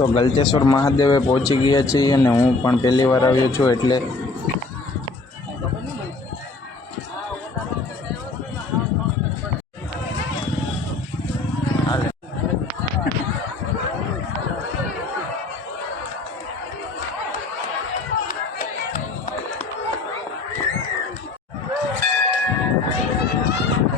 તો ગલતેશ્વર મહાદેવે પહોંચી ગયા છીએ અને હું પણ પહેલી વાર આવ્યો છું એટલે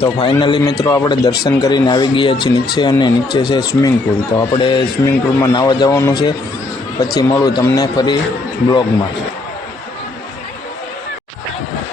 તો ફાઇનલી મિત્રો આપણે દર્શન કરીને આવી ગયા છીએ નીચે અને નીચે છે સ્વિમિંગ પુલ। તો આપણે સ્વિમિંગ પુલમાં નાહવા જવાનું છે, પછી મળું તમને ફરી બ્લોગમાં।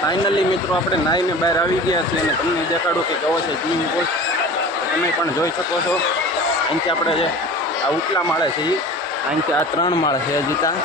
ફાઇનલી મિત્રો આપણે નાહીને બહાર આવી ગયા છીએ અને તમને દેખાડું કે કેવો છે સ્વિમિંગ પુલ। તમે પણ જોઈ શકો છો। અહીંથી આપણે જે આ ઉપલા માળે છે અહીંથી આ 3 માળ છે હજીતા।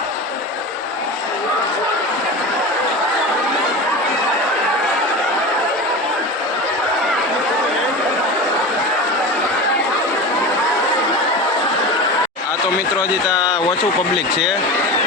તો મિત્રો હજી ત્યાં ઓછું પબ્લિક છે।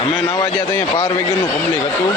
અમે નાહવા ગયા તો અહીંયા 5 વાગ્યાનું પબ્લિક હતું।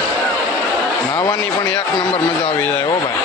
નાહવાની પણ એક નંબર મજા આવી જાય હો ભાઈ।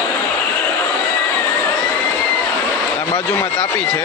આ બાજુમાં તાપી છે,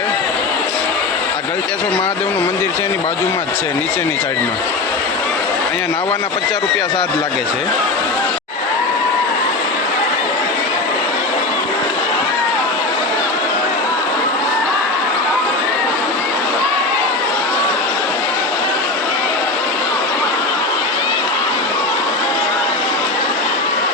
આ ગલતેશ્વર મહાદેવનું મંદિર છે એની બાજુમાં જ છે, નીચેની સાઈડમાં। અહીંયા નાહવાના 50 રૂપિયા ચાર્જ લાગે છે।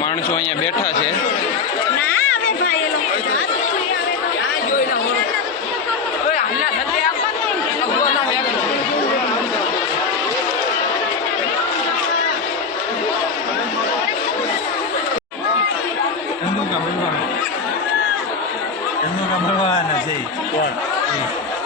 માણસો અહીંયા બેઠા છે।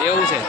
એવું છે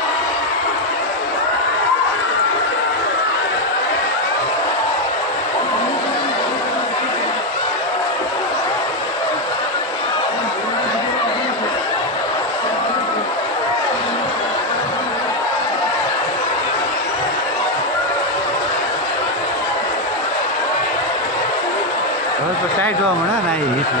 હવે તો ટાઈટ હોવા મળે ને એટલે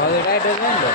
હવે ટાઈટ જ નહીં ને।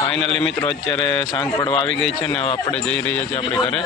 ફાઇનલી મિત્રો અત્યારે સાંજ પડવા આવી ગઈ છે ને હવે આપણે જઈ રહ્યા છીએ આપણે ઘરે।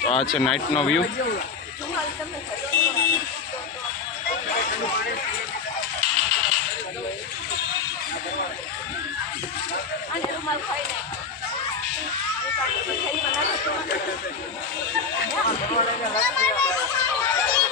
તો આ છે નાઇટનો વ્યૂ।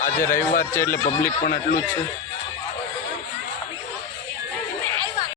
આજે રવિવાર છે એટલે પબ્લિક પણ એટલું જ છે।